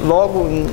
logo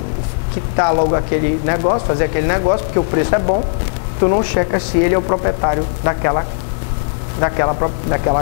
quitar logo aquele negócio, fazer aquele negócio, porque o preço é bom, tu não checa se ele é o proprietário daquela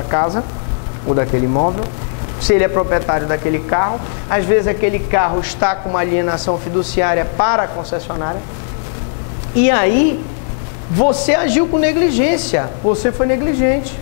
casa ou daquele imóvel, se ele é proprietário daquele carro. Às vezes aquele carro está com uma alienação fiduciária para a concessionária, e aí você agiu com negligência, você foi negligente.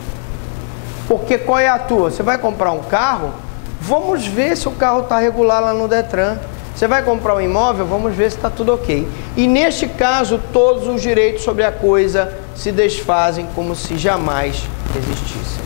Porque qual é a tua? Você vai comprar um carro, vamos ver se o carro está regular lá no Detran. Você vai comprar um imóvel, vamos ver se está tudo ok. E neste caso, todos os direitos sobre a coisa se desfazem como se jamais existissem.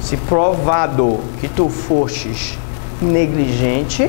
Se provado que tu fostes negligente,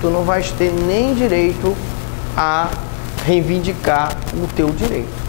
tu não vais ter nem direito a reivindicar o teu direito.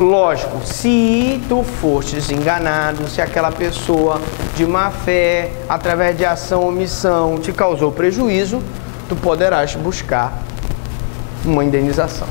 Lógico, se tu fostes enganado, se aquela pessoa de má fé, através de ação ou omissão, te causou prejuízo, tu poderás buscar uma indenização.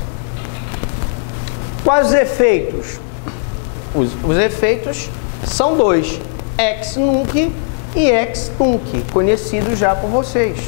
Quais os efeitos? Os efeitos são dois, ex nunc e ex tunc, conhecidos já por vocês,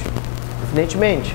evidentemente.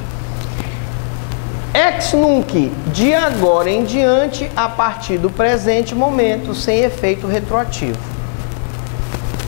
Ex nunc, de agora em diante, a partir do presente momento, sem efeito retroativo.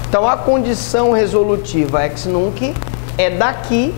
Então, a condição resolutiva ex nunc é daqui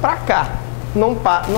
para cá, não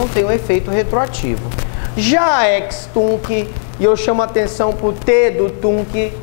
tem um efeito retroativo. Já a ex tunc, e eu chamo a atenção para o T do tunc,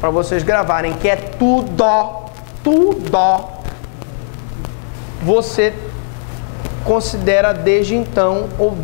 para vocês gravarem, que é tudo, você considera desde então ou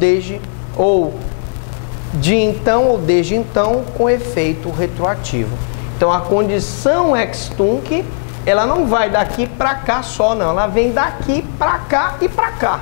de então ou desde então com efeito retroativo. Então a condição ex tunc, ela não vai daqui para cá só, não, ela vem daqui para cá e para cá.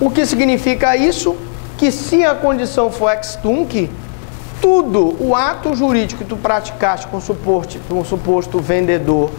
O que significa isso? Que se a condição for ex tunc, tudo, o ato jurídico que tu praticaste com um suposto vendedor,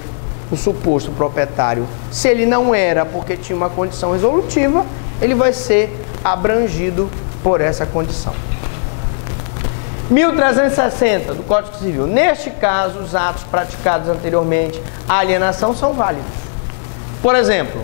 o suposto proprietário, se ele não era porque tinha uma condição resolutiva, ele vai ser abrangido por essa condição. 1360 do Código Civil. Neste caso, os atos praticados anteriormente à alienação são válidos. Por exemplo,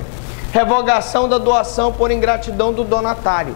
revogação da doação por ingratidão do donatário.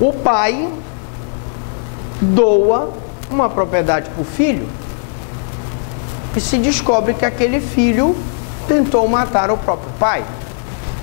O pai doa uma propriedade para o filho e se descobre que aquele filho tentou matar o próprio pai.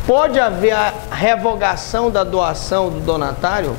Pode haver a revogação da doação do donatário?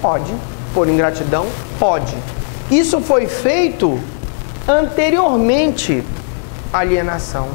Pode. Por ingratidão? Pode. Isso foi feito anteriormente à alienação.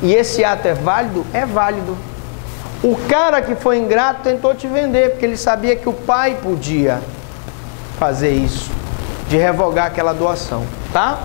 E esse ato é válido? É válido. O cara que foi ingrato tentou te vender, porque ele sabia que o pai podia fazer isso, de revogar aquela doação, tá?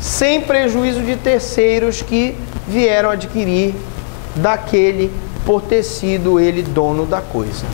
Sem prejuízo de terceiros que vieram adquirir daquele por ter sido ele dono da coisa,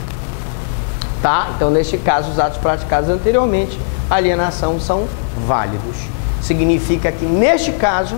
tá? Então, neste caso, os atos praticados anteriormente à alienação são válidos. Significa que, neste caso,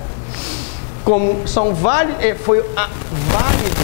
como são válidos, foi válido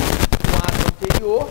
no ato anterior,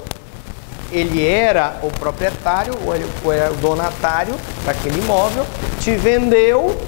ele era o proprietário, ou ele era o donatário daquele imóvel, te vendeu,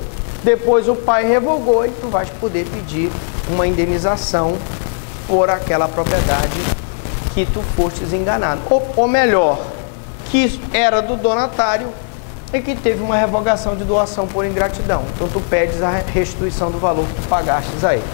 depois o pai revogou e tu vais poder pedir uma indenização por aquela propriedade que tu fostes enganado. Ou melhor, que era do donatário e que teve uma revogação de doação por ingratidão. Então tu pedes a restituição do valor que tu pagastes a ele.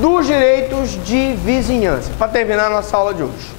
Dos direitos de vizinhança. Para terminar a nossa aula de hoje.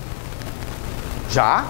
Já?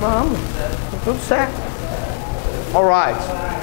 Vamos. Tá tudo certo. Alright.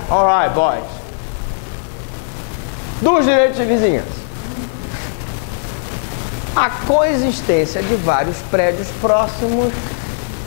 Alright, boys. Dos direitos de vizinhança. A coexistência de vários prédios próximos,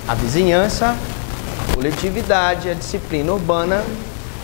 a vizinhança, a coletividade, a disciplina urbana,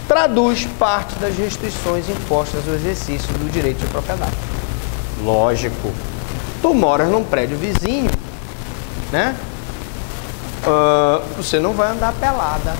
traduz parte das restrições impostas ao exercício do direito de propriedade. Lógico. Tu moras num prédio vizinho, né? Você não vai andar pelada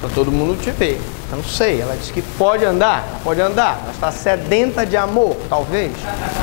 para todo mundo te ver. Eu não sei, ela disse que pode andar, ela está sedenta de amor, talvez,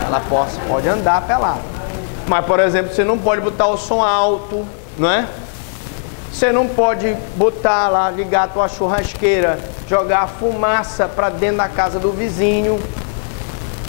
ela pode andar pelada. Mas, por exemplo, você não pode botar o som alto, não é? Você não pode botar lá, ligar a tua churrasqueira, jogar fumaça para dentro da casa do vizinho.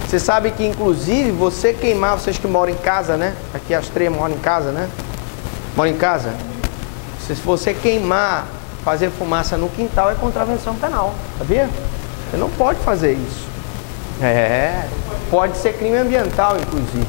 Você sabe que, inclusive, você queimar, vocês que moram em casa, né? Aqui as três moram em casa, né? Moram em casa? Se você queimar, fazer fumaça no quintal, é contravenção penal, sabia? Você não pode fazer isso. Pode ser crime ambiental, inclusive.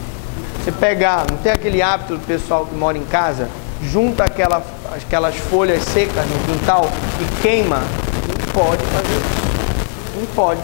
Você pegar, não tem aquele hábito do pessoal que mora em casa, junta aquelas folhas secas no quintal e queima? Não pode fazer isso. Não pode.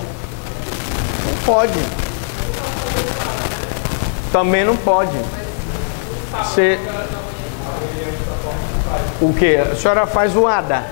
Não pode. Também não pode. Você... O quê? A senhora faz zoada.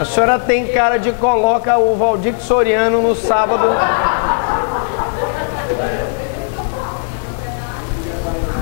A senhora tem cara de coloca o Valdir Soriano no sábado.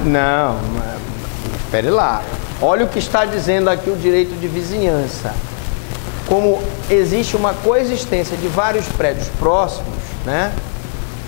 Não, espere lá. Olha o que está dizendo aqui o direito de vizinhança. Como existe uma coexistência de vários prédios próximos, né?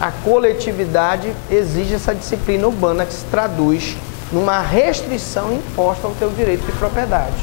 A coletividade exige essa disciplina urbana que se traduz numa restrição imposta ao teu direito de propriedade.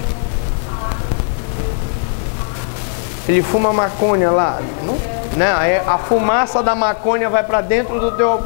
Ele fuma maconha lá, não, né? A fumaça da maconha vai para dentro do teu...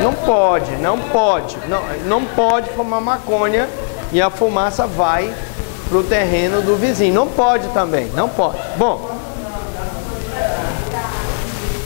não pode fumar maconha e a fumaça vai para o terreno do vizinho. Não pode também, não pode. Bom,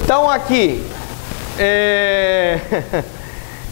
então aqui,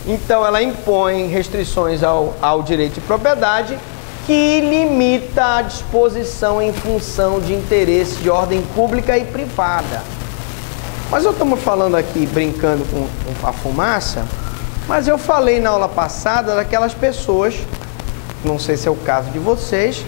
então ela impõe restrições ao direito de propriedade que limita a disposição em função de interesses de ordem pública e privada. Mas eu estamos falando aqui, brincando com a fumaça, mas eu falei na aula passada daquelas pessoas, não sei se é o caso de vocês,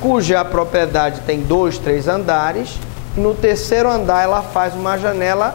cuja propriedade tem 2, 3 andares, e no terceiro andar ela faz uma janela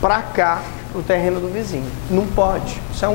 para cá, para o terreno do vizinho. Não pode. Isso é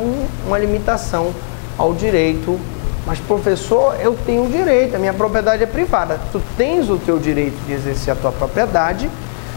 uma limitação ao direito. Mas, professor, eu tenho o direito, a minha propriedade é privada. Tu tens o teu direito de exercer a tua propriedade,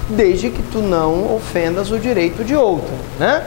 desde que tu não ofendas o direito de outro, né?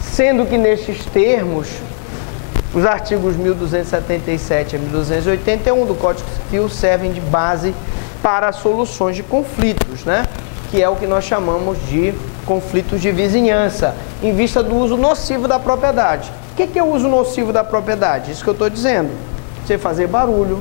Sendo que nestes termos, os artigos 1277 a 1281 do Código Civil servem de base para soluções de conflitos, né? Que é o que nós chamamos de conflitos de vizinhança, em vista do uso nocivo da propriedade. O que é o uso nocivo da propriedade? Isso que eu estou dizendo. Você fazer barulho,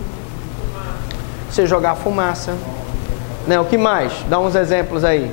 você jogar fumaça, né? O que mais? Dá uns exemplos aí.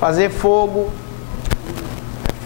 Fazer fogo.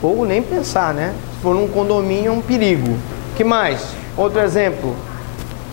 Fogo nem pensar, né? Se for num condomínio é um perigo. O que mais? Outro exemplo.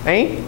Hein?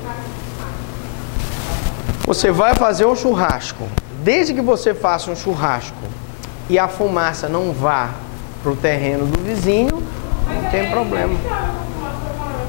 Você vai fazer um churrasco. Desde que você faça um churrasco e a fumaça não vá para o terreno do vizinho, não tem problema.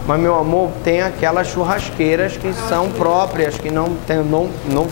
Mas, meu amor, tem aquelas churrasqueiras que são próprias, que não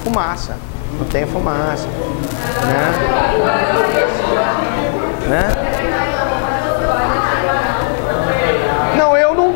fumaça. Não tem fumaça. Né? Não, eu não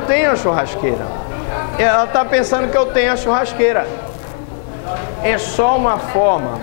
tenho a churrasqueira. Ela está pensando que eu tenho a churrasqueira. É só uma forma.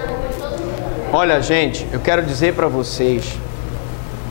Olha, gente, eu quero dizer para vocês,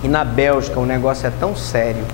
e na Bélgica o negócio é tão sério,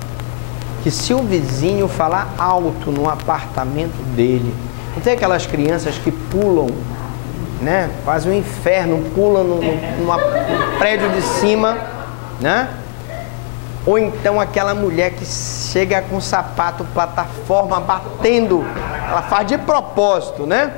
que se o vizinho falar alto no apartamento dele, não tem aquelas crianças que pulam, né? Fazem um inferno, pulam no prédio de cima, né? Ou então aquela mulher que chega com sapato, plataforma, batendo, ela faz de propósito, né?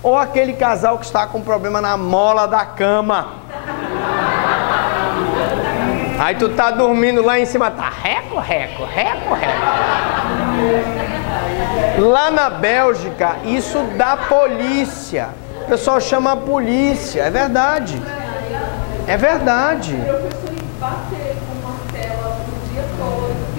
Ou aquele casal que está com problema na mola da cama. Aí tu tá dormindo lá em cima, tá reco. Lá na Bélgica, isso dá polícia. O pessoal chama a polícia, é verdade. É verdade.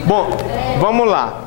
Bom, vamos lá.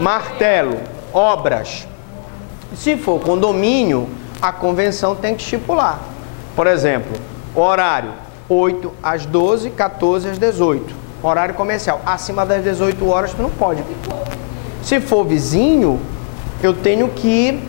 Martelo, obras. Se for condomínio, a convenção tem que estipular. Por exemplo, o horário 8 às 12, 14 às 18. Horário comercial. Acima das 18 horas tu não pode. Se for vizinho, eu tenho que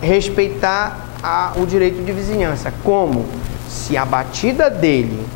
respeitar o direito de vizinhança. Como? Se a batida dele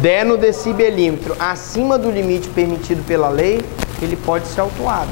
der no decibelímetro acima do limite permitido pela lei, ele pode ser autuado.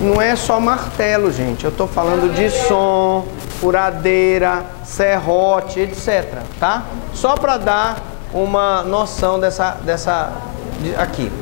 Não é só martelo, gente. Eu estou falando de som, furadeira, serrote, etc. Tá? Só para dar uma noção aqui.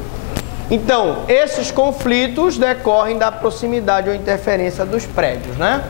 Então, esses conflitos decorrem da proximidade ou interferência dos prédios, né?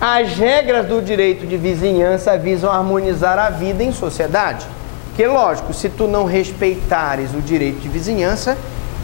As regras do direito de vizinhança visam harmonizar a vida em sociedade. Porque, lógico, se tu não respeitares o direito de vizinhança...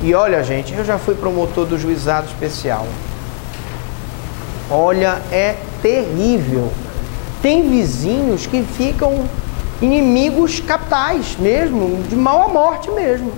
E olha, gente, eu já fui promotor do juizado especial. Olha, é terrível. Tem vizinhos que ficam inimigos capitais mesmo, de mal à morte mesmo.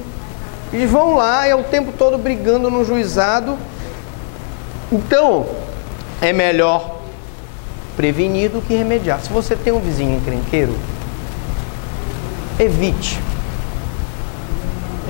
Eles vão lá, é o tempo todo brigando no juizado. Então, é melhor prevenir do que remediar. Se você tem um vizinho encrenqueiro, evite.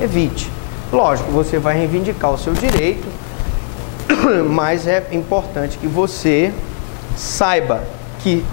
Evite. Lógico, você vai reivindicar o seu direito, mas é importante que você saiba que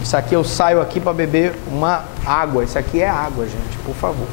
isso aqui eu saio aqui para beber uma água. Isso aqui é água, gente, por favor.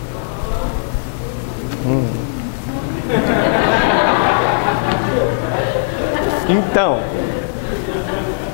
Então,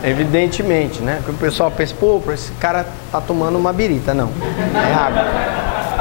evidentemente, né? Que o pessoal pensa, pô, esse cara tá tomando uma birita. Não, é água.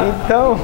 Então,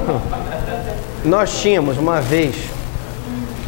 nós tínhamos uma vez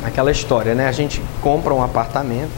aquela história, né? A gente compra um apartamento,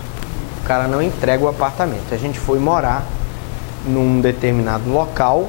o cara não entrega o apartamento. A gente foi morar num determinado local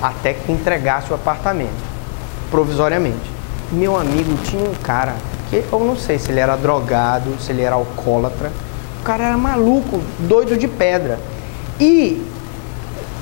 até que entregasse o apartamento, provisoriamente. Meu amigo tinha um cara que eu não sei se ele era drogado, se ele era alcoólatra. O cara era maluco, doido de pedra. E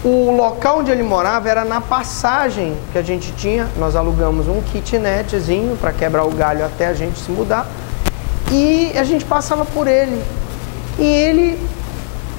o local onde ele morava era na passagem que a gente tinha. Nós alugamos um kitnetzinho para quebrar o galho até a gente se mudar. E a gente passava por ele. E ele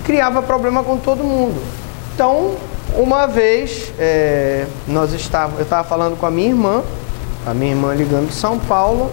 criava problema com todo mundo. Então, uma vez, eu estava falando com a minha irmã ligando de São Paulo,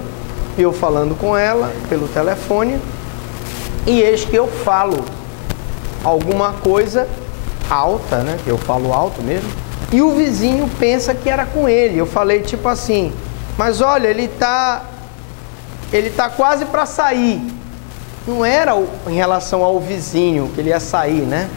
e eu falando com ela pelo telefone, e eis que eu falo alguma coisa alta, né? Eu falo alto mesmo, e o vizinho pensa que era com ele. Eu falei tipo assim, mas olha, ele tá quase para sair. Não era em relação ao vizinho que ele ia sair, né?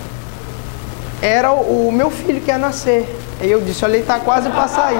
Era o meu filho que ia nascer. Aí eu disse, olha, ele tá quase para sair.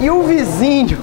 E o vizinho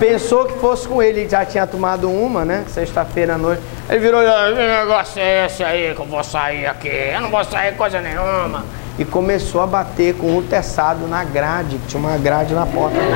pensou que fosse com ele. Ele já tinha tomado uma, né? Sexta-feira à noite. Ele virou, que negócio é esse aí que eu vou sair aqui? Eu não vou sair coisa nenhuma. E começou a bater com o teçado na grade, que tinha uma grade na porta dele.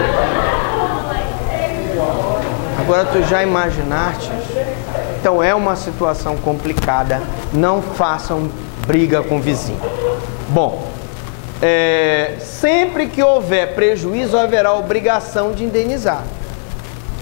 Agora tu já imaginaste? Então é uma situação complicada. Não façam briga com o vizinho. Bom, sempre que houver prejuízo, haverá obrigação de indenizar,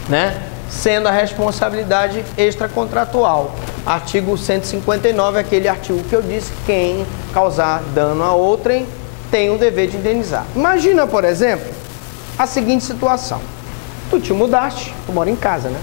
né? Sendo a responsabilidade extracontratual. Artigo 159, aquele artigo que eu disse, quem causar dano a outrem tem o dever de indenizar. Imagina, por exemplo, a seguinte situação. Tu te mudaste, tu mora em casa, né?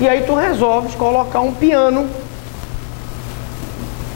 E aí tu resolves colocar um piano.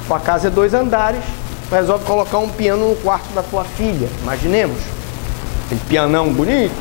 Tua casa é 2 andares, tu resolve colocar um piano no quarto da tua filha. Imaginemos, aquele pianão bonito,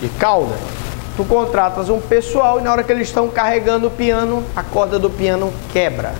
de cauda. Tu contratas um pessoal e na hora que eles estão carregando o piano, a corda do piano quebra.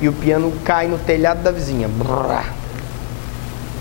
E o piano cai no telhado da vizinha. Brrr.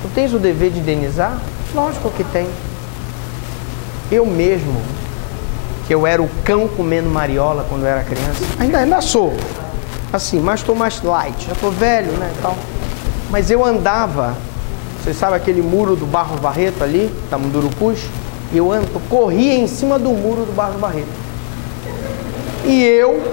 Tu tens o dever de indenizar? Lógico que tem. Eu mesmo, que eu era o cão comendo mariola quando eu era criança, ainda sou, assim, mas estou mais light, já estou velho, né, e tal. Mas eu andava, vocês sabem aquele muro do Barros Barreto ali, da Mundurucus? Eu corria em cima do muro do Barros Barreto. E eu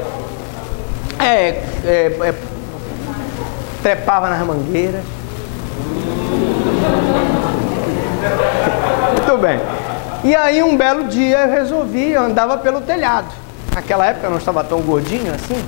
trepava nas mangueiras. Muito bem. E aí um belo dia eu resolvi, eu andava pelo telhado. Naquela época eu não estava tão gordinho assim.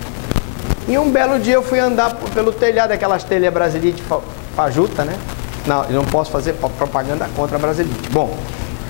E um belo dia eu fui andar pelo telhado, aquelas telhas Brasilite fajuta, né? Não, eu não posso fazer propaganda contra a Brasilite. Bom,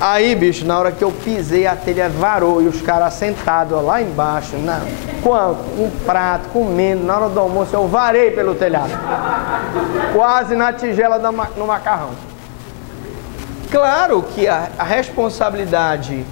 aí, bicho, na hora que eu pisei, a telha varou e os caras sentados lá embaixo, com um prato, comendo, na hora do almoço, eu varei pelo telhado. Quase na tigela no macarrão. Claro que a responsabilidade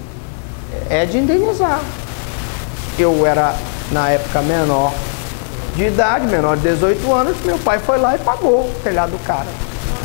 é de indenizar. Eu era, na época, menor de idade, menor de 18 anos, meu pai foi lá e pagou o telhado do cara,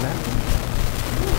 né?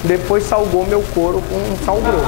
Depois salgou meu couro com um sal grosso.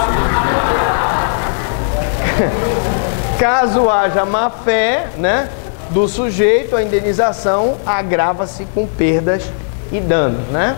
Caso haja má fé, né, do sujeito, a indenização agrava-se com perdas e danos, né?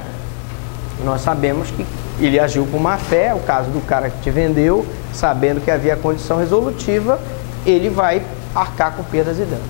Nós sabemos que ele agiu com má fé, o caso do cara que te vendeu, sabendo que havia condição resolutiva, ele vai arcar com perdas e danos.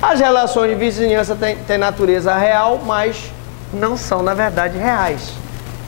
As relações de vizinhança têm natureza real, mas não são, na verdade, reais,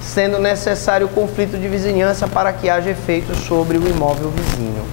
sendo necessário o conflito de vizinhança para que haja efeito sobre o imóvel vizinho.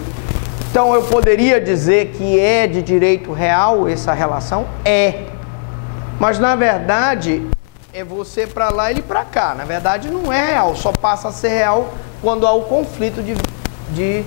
Então, eu poderia dizer que é de direito real essa relação? É. Mas, na verdade, é você para lá e ele para cá. Na verdade, não é real. Só passa a ser real quando há o conflito de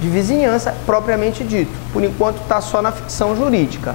vizinhança propriamente dito. Por enquanto, está só na ficção jurídica.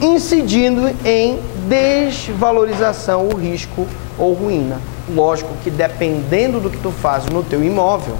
Incidindo em desvalorização, o risco ou ruína. Lógico que dependendo do que tu faz no teu imóvel,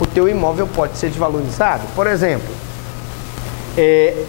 o teu imóvel pode ser desvalorizado. Por exemplo,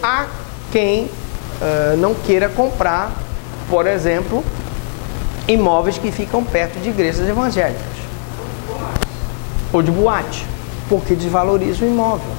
há quem não queira comprar, por exemplo, imóveis que ficam perto de igrejas evangélicas ou de boate, porque desvaloriza o imóvel.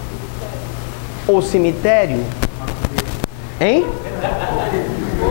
Ou cemitério, hein?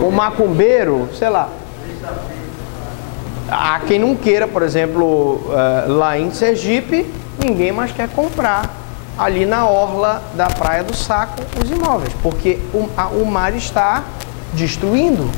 O macumbeiro, sei lá. Há quem não queira, por exemplo, lá em Sergipe, ninguém mais quer comprar ali na orla da Praia do Saco os imóveis, porque o mar está destruindo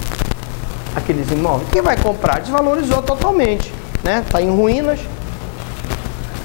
aqueles imóveis. Quem vai comprar desvalorizou totalmente, né? Está em ruínas.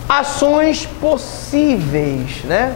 Ações possíveis, né?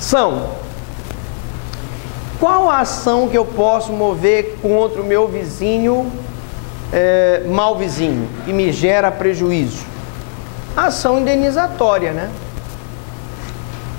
São: qual a ação que eu posso mover contra o meu vizinho, mau vizinho, que me gera prejuízo? Ação indenizatória, né?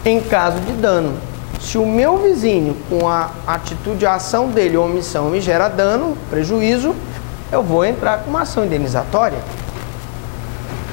Em caso de dano. Se o meu vizinho, com a atitude, a ação dele ou omissão, me gera dano, prejuízo, eu vou entrar com uma ação indenizatória,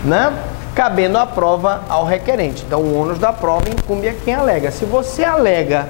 né? Cabendo a prova ao requerente. Então, o ônus da prova incumbe a quem alega. Se você alega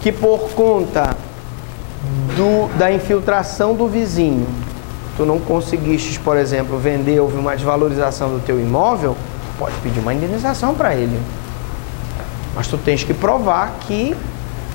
que por conta da infiltração do vizinho, tu não conseguiste, por exemplo, vender, houve uma desvalorização do teu imóvel, pode pedir uma indenização para ele. Mas tu tens que provar que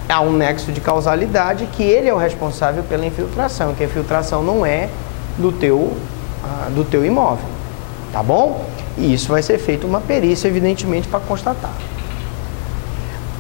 há um nexo de causalidade, que ele é o responsável pela infiltração, que a infiltração não é do teu imóvel, tá bom? E isso vai ser feito uma perícia, evidentemente, para constatar.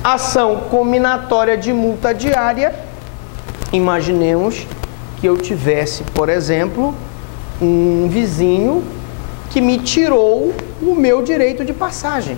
Ação cominatória de multa diária. Imaginemos que eu tivesse, por exemplo, um vizinho que me tirou o meu direito de passagem,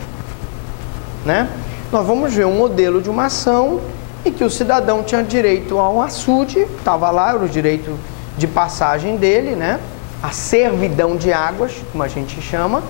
né? Nós vamos ver um modelo de uma ação em que o cidadão tinha direito a um açude, estava lá, era o direito de passagem dele, né? A servidão de águas, como a gente chama,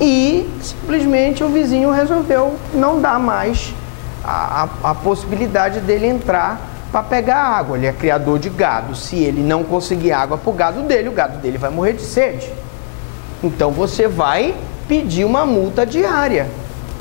e simplesmente o vizinho resolveu não dar mais a possibilidade dele entrar para pegar água. Ele é criador de gado. Se ele não conseguir água para o gado dele vai morrer de sede. Então você vai pedir uma multa diária.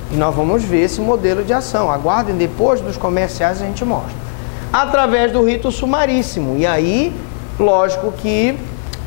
E nós vamos ver esse modelo de ação. Aguardem, depois dos comerciais a gente mostra. Através do rito sumaríssimo. E aí, lógico que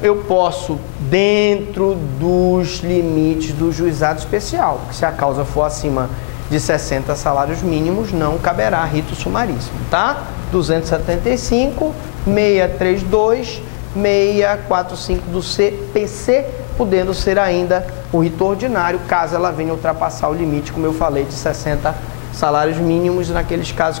eu posso, dentro dos limites do juizado especial, que se a causa for acima de 60 salários mínimos, não caberá rito sumaríssimo, tá? 275, 632, 645 do CPC, podendo ser ainda o rito ordinário, caso ela venha ultrapassar o limite, como eu falei, de 60 salários mínimos, naqueles casos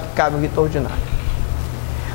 que cabe o rito ordinário.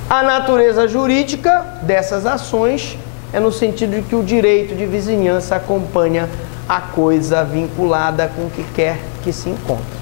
A natureza jurídica dessas ações é no sentido de que o direito de vizinhança acompanha a coisa vinculada com o que quer que se encontre.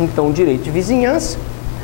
Então, o direito de vizinhança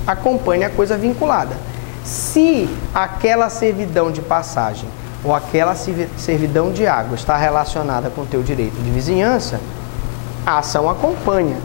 acompanha a coisa vinculada. Se aquela servidão de passagem ou aquela servidão de água está relacionada com o teu direito de vizinhança, a ação acompanha.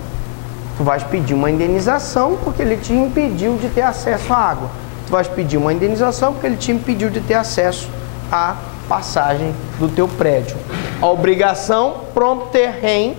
Tu vais pedir uma indenização porque ele te impediu de ter acesso à água. Tu vais pedir uma indenização porque ele te impediu de ter acesso à passagem do teu prédio. A obrigação prompter rem,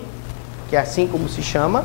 que é assim como se chama,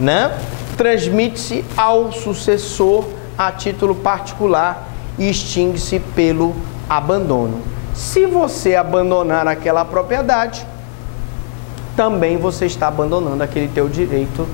né? Transmite-se ao sucessor a título particular e extingue-se pelo abandono. Se você abandonar aquela propriedade, também você está abandonando aquele teu direito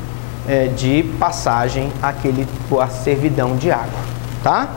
de passagem, a servidão de água, tá?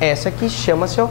Essa aqui chama-se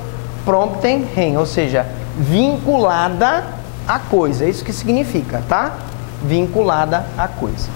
promptem rem, ou seja, vinculada à coisa, é isso que significa, tá? Vinculada à coisa.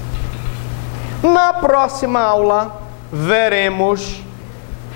Na próxima aula, veremos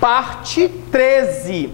parte 13,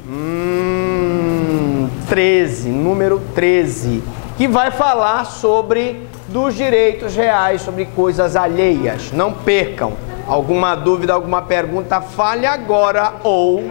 número 13, que vai falar sobre dos direitos reais, sobre coisas alheias. Não percam. Alguma dúvida, alguma pergunta, fale agora ou